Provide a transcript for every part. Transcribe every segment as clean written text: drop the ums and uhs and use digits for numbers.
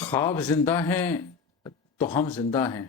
خواب زندہ ہیں تو ہم زندہ ہیں،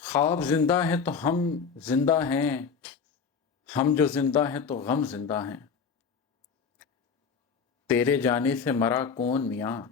خواب زندہ ہیں تو ہم زندہ ہیں، ہم جو زندہ ہیں تو غم زندہ ہیں۔ تیرے جانے سے مرا کون میاں،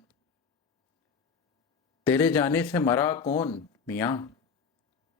تیرے جانے سے مرا کون میاں،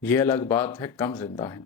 یہ الگ بات ہے کم زندہ ہیں۔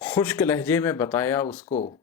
خشک لہجے میں بتایا اس کو،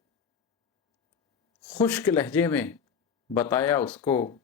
خشک لہجے میں بتایا اس کو،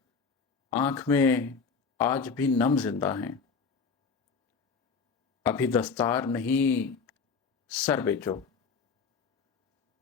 آنکھ میں آج بھی نم زندہ ہیں۔ ابھی دستار نہیں سر بیچو،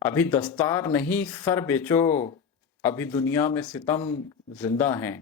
ابھی دستار نہیں سر بیچو، ابھی دنیا میں ستم زندہ ہیں۔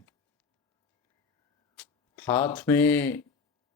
ہاتھ میں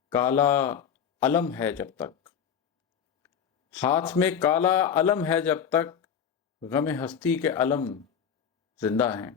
کالا علم ہے جب تک، ہاتھ میں کالا علم ہے جب تک، غم ہستی کے علم زندہ ہیں۔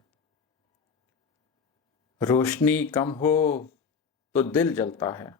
روشنی کم ہو تو دل جلتا ہے،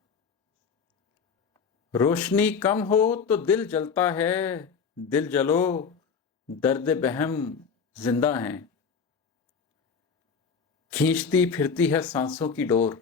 روشنی کم ہو تو دل جلتا ہے، دل جلو درد بہم زندہ ہیں۔ کھینچتی پھرتی ہے سانسوں کی ڈور،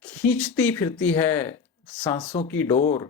کھینچتی پھرتی ہے سانسوں کی ڈور،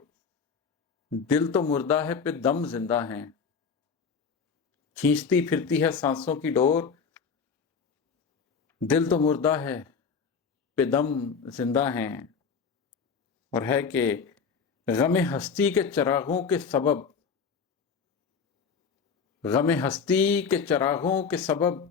دل تو مردہ ہے پہ دم زندہ ہیں۔ کھینچتی پھرتی ہے سانسوں کی ڈور، دل تو مردہ ہے پہ دم زندہ ہیں۔ اور ہے کہ غم ہستی کے چراغوں کے سبب، غم ہستی کے چراغوں کے سبب،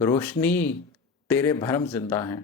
روشنی تیرے بھرم زندہ ہیں۔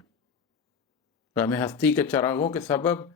غم ہستی کے چراغوں کے سبب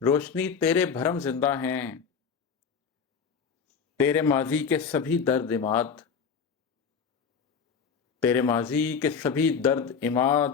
روشنی تیرے بھرم زندہ ہیں۔ تیرے ماضی کے سبھی درد عماد، تیرے ماضی کے سبھی درد عماد،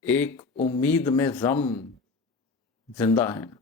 ایک امید میں غم زندہ ہیں۔